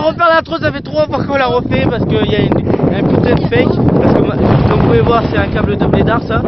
va refaire l'intro, ça fait 3 fois qu'on l'a refait parce qu'il y a un putain de fake. Parce que, comme vous pouvez voir, c'est un câble de blédard ça.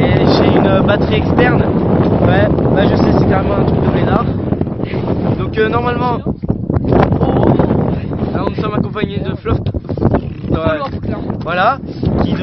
Et j'ai une batterie externe. Ouais, là je sais, c'est carrément un truc de blédard. Donc normalement, là nous sommes accompagnés de Fluff. Voilà, qui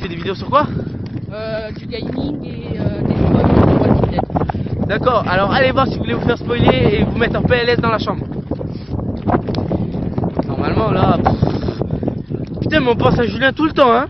fait des vidéos sur quoi? Du gaming et des jeux. D'accord, alors allez voir si vous voulez vous faire spoiler et vous mettre en PLS dans la chambre. Normalement là... Putain mais on pense à Julien tout le temps hein.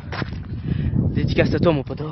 Dédicace à toi mon poteau.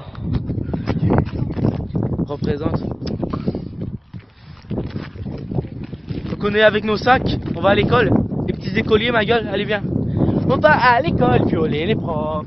Représente. Donc on est avec nos sacs, on va à l'école. Les petits écoliers ma gueule, allez viens. On va à l'école, violer les profs.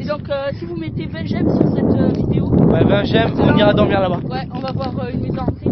Et donc si vous mettez 20 j'aime sur cette vidéo, Ouais 20 j'aime, on ira dormir là-bas. Ouais, on va voir une maison hantée.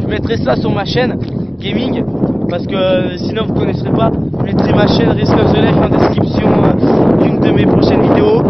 Je mettrai ça sur ma chaîne gaming parce que sinon vous connaisserez pas. Je mettrai ma chaîne Risk of the Life en description d'une de mes prochaines vidéos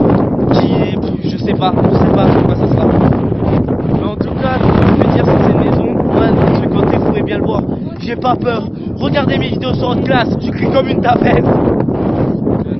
qui je sais pas sur quoi ça sera. Mais en tout cas, ce que je veux dire c'est que c'est une maison, ouais, ce côté vous pourrez bien le voir. J'ai pas peur. Regardez mes vidéos sur votre classe, je crie comme une tapette.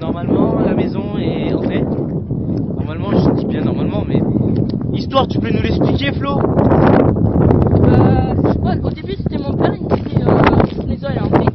Normalement la maison est hantée. Normalement, je dis bien normalement, mais histoire tu peux nous l'expliquer Flo? Je sais pas, au début c'était mon père, il me disait cette maison elle est hantée.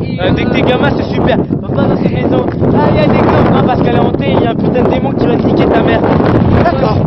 Et, dès que t'es gamin c'est super, on va pas dans cette maison, ah il y a des gars, non parce qu'elle est hantée, il y a un putain de démon qui va te niquer ta mère. D'accord.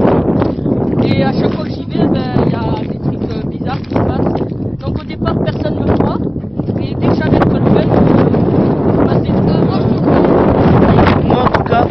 Et à chaque fois que j'y vais, il y a des trucs bizarres qui se passent. Donc au départ personne ne me croit, et dès que j'arrête de le faire, il se passe des trucs. Moi en tout cas,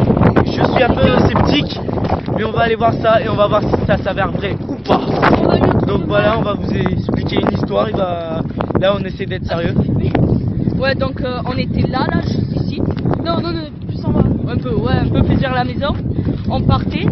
je suis un peu sceptique, mais on va aller voir ça et on va voir si ça s'avère vrai ou pas. Donc voilà, on va vous expliquer une histoire, là on essaie d'être sérieux. Ouais, donc on était là, juste ici. Non, plus en bas. Un peu plus vers la maison. On partait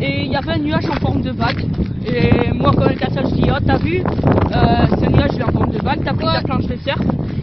et il y avait un nuage en forme de vague. Et moi, quand on était à ça, je dis, oh, t'as vu ce nuage il est en forme de vague, t'as pris ta planche de surf.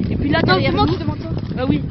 Et puis là, derrière nous, oui,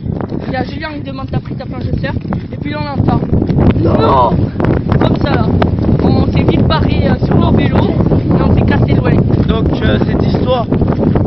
il y a Julien qui demande, t'as pris ta planche de surf. Et puis là, on entend, non, comme ça là. On s'est vite barré sur nos vélos et on s'est cassé loin. Donc cette histoire,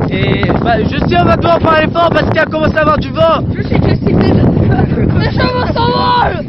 et je sais on va devoir parler fort parce qu'il y a commencé à avoir du vent. Je suis excité, mes cheveux s'envolent.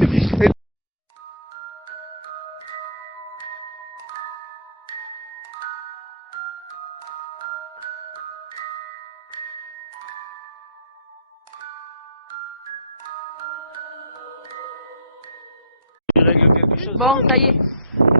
Tu règles quelque chose. Bon, ça y est,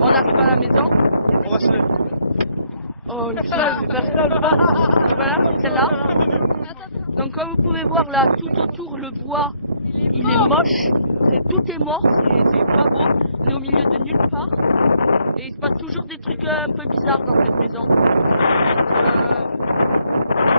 on arrive à la maison. On va se lever. Oh, personne voilà, c'est celle-là. Donc comme vous pouvez voir là, tout autour, le bois, il est moche. Tout est mort, c'est pas beau. On est au milieu de nulle part. Et il se passe toujours des trucs un peu bizarres dans cette maison. Donc,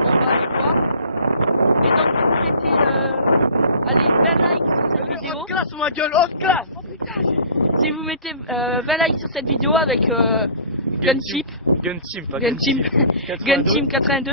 on va aller voir. Et donc si vous mettez allez, 20 likes sur cette vidéo. Haute classe ma gueule, haute classe. Oh putain. Si vous mettez 20 likes sur cette vidéo avec Gunteam 82,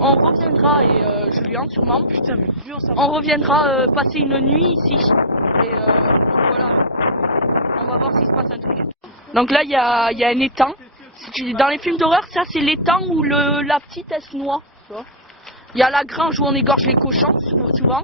on reviendra, et Julien sûrement, putain, mais on reviendra passer une nuit ici. Et voilà, on va voir s'il se passe un truc. Donc là, il y a un étang. Dans les films d'horreur, ça c'est l'étang où la petite elle se noie. Il y a la grange où on égorge les cochons, souvent.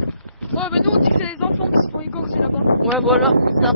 Ouais, mais nous on dit que c'est les enfants qui se font égorger là-bas. Ouais, voilà, c'est ça.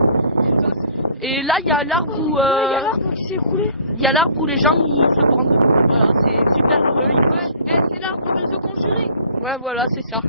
Et là, il y a l'arbre où... il y a l'arbre qui s'est écroulé. Il y a l'arbre où les gens ils se pendent. Voilà, c'est super heureux. Ouais, c'est l'arbre de The Conjuring. Ouais, voilà, c'est ça.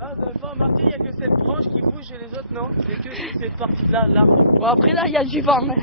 Ah, vous avez pas remarqué, il n'y a que cette branche qui bouge et les autres non. C'est que cette partie-là, l'arbre. Bon, après là, il y a du vent. Donc, Non, là,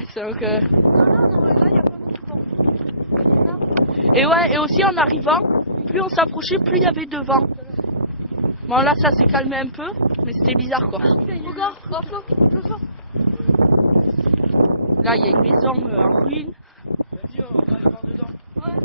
il n'y a pas beaucoup de vent. Il y a un arbre. Et ouais, et aussi en arrivant, plus on s'approchait, plus il y avait de vent. Bon, là, ça s'est calmé un peu, mais c'était bizarre quoi. Regarde, Flo. Là, il y a une maison en ruine. Vas-y, on va aller voir dedans. Ouais.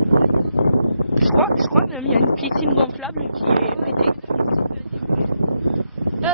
Je crois même il y a une piscine gonflable qui est pétée.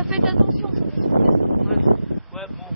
Faites attention, ça va se passer. Ouais, bon.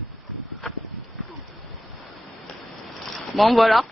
Bon, voilà.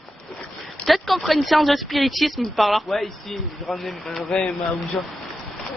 Peut-être qu'on ferait une séance de spiritisme par là. Ouais, ici, je ramènerai ma Ouija.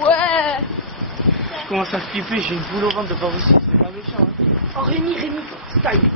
Ouais. Je commence à flipper, j'ai une boule au ventre de pas possible, c'est pas méchant. Hein. Oh, Rémi, style.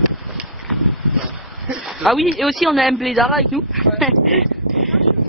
Ah oui, et aussi on a un blédard avec nous.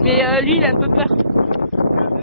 Mais lui, il a un peu peur.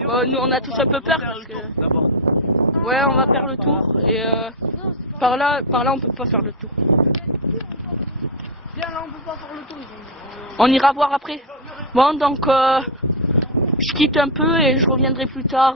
Le Bon, nous on a tous un peu peur parce que... D'abord. Ouais, on va faire le tour et par là on peut pas faire le tour. Bien là, on peut pas faire le tour. On ira voir après. Bon, donc je quitte un peu et je reviendrai plus tard.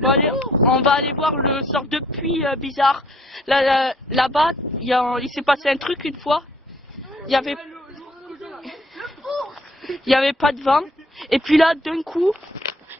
Bon, allez, on va aller voir le sort de puits bizarre. Là-bas, il s'est passé un truc une fois. Il y avait pas de vent. Et puis là, d'un coup,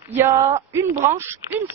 il y a une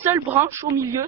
seule branche au milieu,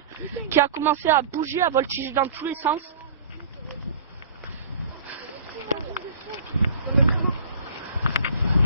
qui a commencé à bouger, à voltiger dans tous les sens.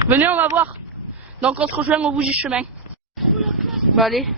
Venez, on va voir. Donc on se rejoint au bout du chemin. Bon allez.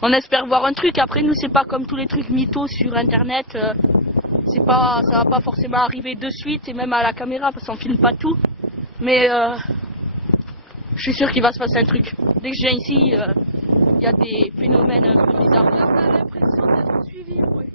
On espère voir un truc. Après nous c'est pas comme tous les trucs mythos sur internet. Ça va pas forcément arriver de suite et même à la caméra parce qu'on filme pas tout. Mais je suis sûr qu'il va se passer un truc. Dès que je viens ici, il y a des phénomènes un peu bizarres. On a l'impression d'être suivi, ouais.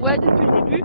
Ouais, depuis le début.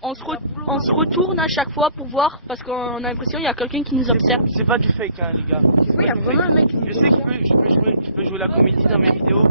On se retourne à chaque fois pour voir parce qu'on a l'impression qu'il y a quelqu'un qui nous observe. C'est pas du fake, hein, les gars. Oui, il y a vraiment un mec qui nous Je sais que je peux jouer la comédie dans mes vidéos,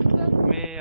mais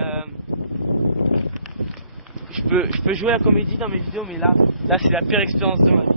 je peux jouer la comédie dans mes vidéos, mais là c'est la pire expérience de ma vie.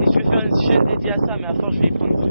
Et je vais faire une chaîne dédiée à ça, mais à force je vais y prendre goût.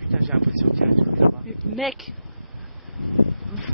Putain, j'ai l'impression qu'il y a un truc là-bas. Mec,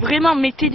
vraiment mettez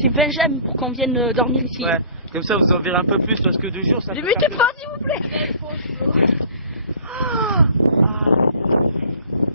ces 20 j'aime pour qu'on vienne dormir ici. Ouais, comme ça vous en verrez un peu plus parce que 2 jours ça fait. Débutez pas s'il vous plaît.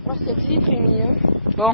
Moi, c'est petit, Rémi. Hein. Bon,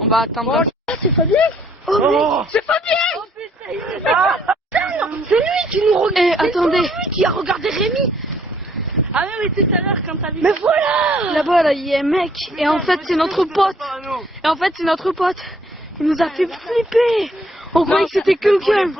on va attendre. C'est Fabien. Oh, C'est Fabien. Oh putain, c'est lui qui nous regarde. Attendez. C'est lui qui a regardé Rémi. Ah oui, tout à l'heure quand t'as vu. Mais voilà. Là-bas, là, il y a un mec. Et en fait, c'est notre pote. Il nous a fait flipper. On croyait que c'était quelqu'un.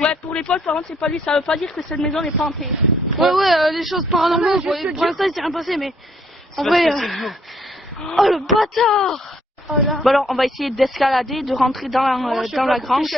Ouais, pour les potes, par contre, c'est pas lui. Ça veut pas dire que cette maison n'est pas hantée. Ouais, les choses paranormales. Pour l'instant, il s'est rien passé, mais en vrai. Oh le bâtard. Oh là. Bon alors, on va essayer d'escalader, de rentrer dans la grange.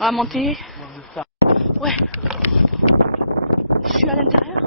On va monter. Ouais. Je suis à l'intérieur.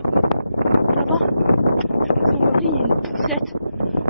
Là-bas. Je sais pas si on voit bien, il y a une poussette.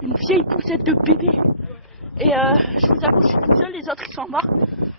Une vieille poussette de bébé. Et je vous avoue, je suis toute seule, les autres ils sont en bas.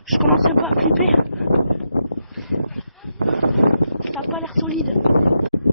Je commence un peu à flipper. Ça a pas l'air solide.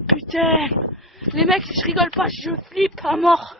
Putain. Les mecs, je rigole pas, je flippe à mort.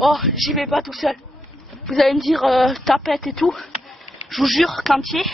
Oh, j'y vais pas tout seul. Vous allez me dire tapette et tout. Je vous jure, Cantier,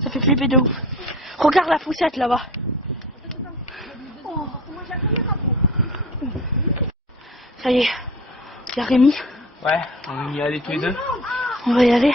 ça fait flipper de ouf. Regarde la poussette là-bas. Ça y est, il y a Rémi. Ouais, on va y aller tous les deux. On va y aller.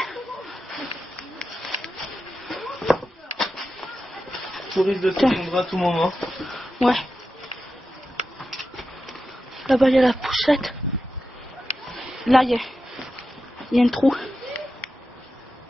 Tout risque de s'effondrer à tout moment. Ouais. Là-bas, il y a la poussette. Là, il y a un trou.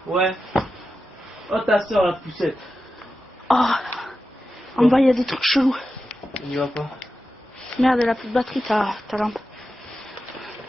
Ouais. Oh, ta soeur, la poussette. Oh. En bas, il y a des trucs chelous. On y va pas. Merde, elle a plus de batterie, ta lampe.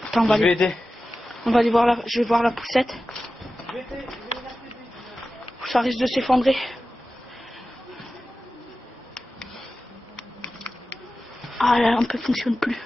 Attends, Je vais aider. on va aller voir je vais voir la poussette. Ça risque de s'effondrer. Ah, la lampe ne fonctionne plus.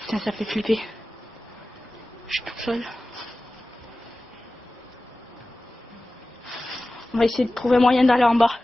Putain, ça fait flipper. Je suis toute seule. On va essayer de trouver moyen d'aller en bas.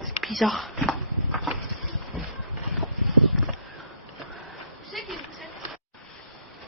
C'est bizarre.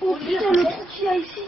Oh putain, le trou qu'il y a ici.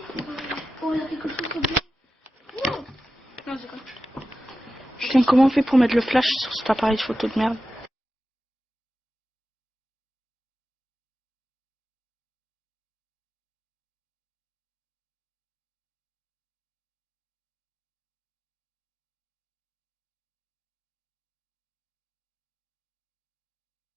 Oh, il y a quelque chose comme ça. Non, c'est comme ça. Putain, comment on fait pour mettre le flash sur cet appareil photo de merde?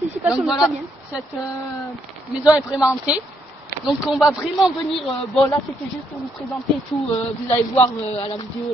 Donc voilà, cette maison est vraiment hantée. Donc on va vraiment venir, bon là c'était juste pour vous présenter tout, vous allez voir à la vidéo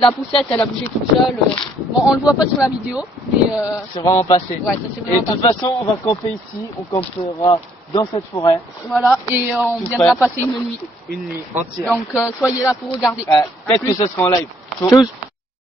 la poussette elle a bougé toute seule, bon on le voit pas sur la vidéo mais c'est vraiment passé. Ouais, ça, vraiment et de toute façon on va camper ici, on campera dans cette forêt. Voilà, et on viendra passer une nuit. Une nuit entière. Donc soyez là pour regarder. Peut-être que ce sera en live. Tchuss.